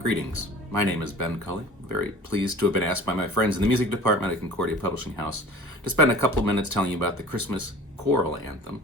Greetings. My name is Ben Culli. Very pleased to have been asked by my friends in the music department at Concordia Publishing House to spend a couple minutes telling you about the Christmas choral anthem,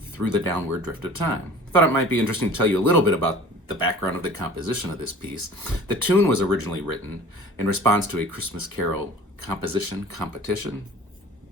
Through the Downward Drift of Time. Thought it might be interesting to tell you a little bit about the background of the composition of this piece. The tune was originally written in response to a Christmas carol composition competition.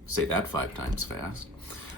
Say that 5 times fast.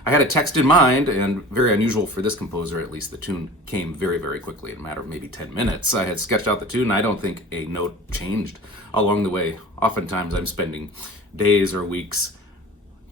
I had a text in mind, and very unusual for this composer, at least the tune came very, very quickly, in a matter of maybe 10 minutes. I had sketched out the tune, and I don't think a note changed along the way. Oftentimes I'm spending days or weeks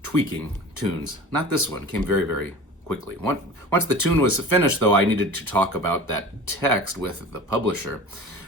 tweaking tunes. Not this one, came very, very quickly. Once the tune was finished, though, I needed to talk about that text with the publisher,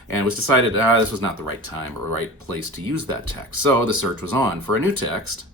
and it was decided this was not the right time or right place to use that text. So the search was on for a new text.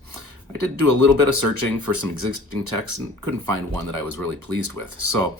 I did do a little bit of searching for some existing texts and couldn't find one that I was really pleased with. So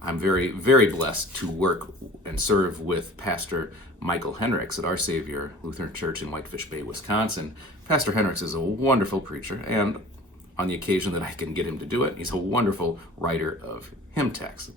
I'm very, very blessed to work and serve with Pastor Michael Henricks at Our Savior Lutheran Church in Whitefish Bay, Wisconsin. Pastor Henricks is a wonderful preacher, and on the occasion that I can get him to do it, he's a wonderful writer of hymn texts.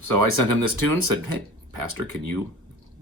So I sent him this tune, said, "Hey, Pastor, can you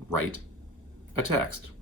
write a text?"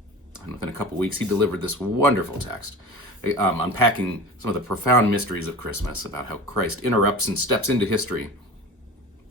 And within a couple weeks, he delivered this wonderful text, unpacking some of the profound mysteries of Christmas about how Christ interrupts and steps into history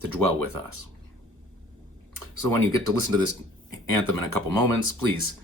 to dwell with us. So when you get to listen to this anthem in a couple moments, please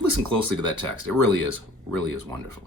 listen closely to that text. It really is wonderful.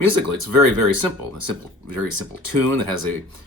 Musically, it's very, very simple. Very simple tune that has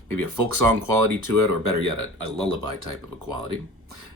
maybe a folk song quality to it, or better yet, a lullaby type of a quality. And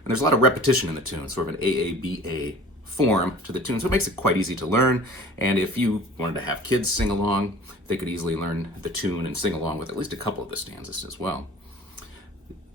there's a lot of repetition in the tune, sort of an AABA form to the tune, so it makes it quite easy to learn. And if you wanted to have kids sing along, they could easily learn the tune and sing along with at least a couple of the stanzas as well.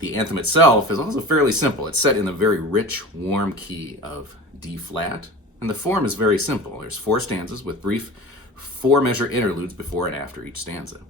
The anthem itself is also fairly simple. It's set in the very rich, warm key of D flat, and the form is very simple. There's 4 stanzas with brief 4-measure interludes before and after each stanza.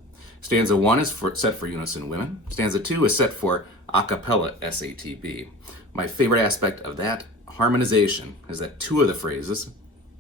Stanza 1 is set for unison women. Stanza 2 is set for a cappella SATB. My favorite aspect of that harmonization is that 2 of the phrases,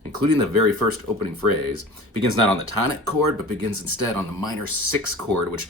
including the very first opening phrase, begins not on the tonic chord, but begins instead on the minor 6 chord, which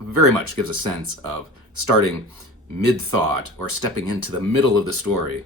very much gives a sense of starting mid-thought or stepping into the middle of the story,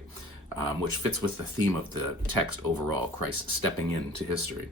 which fits with the theme of the text overall, Christ stepping into history.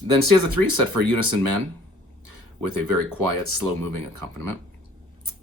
Then stanza 3 is set for unison men with a very quiet, slow-moving accompaniment.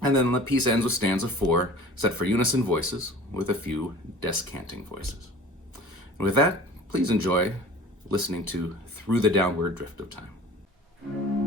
And then the piece ends with stanza 4, set for unison voices with a few descanting voices. And with that, please enjoy listening to Through the Downward Drift of Time.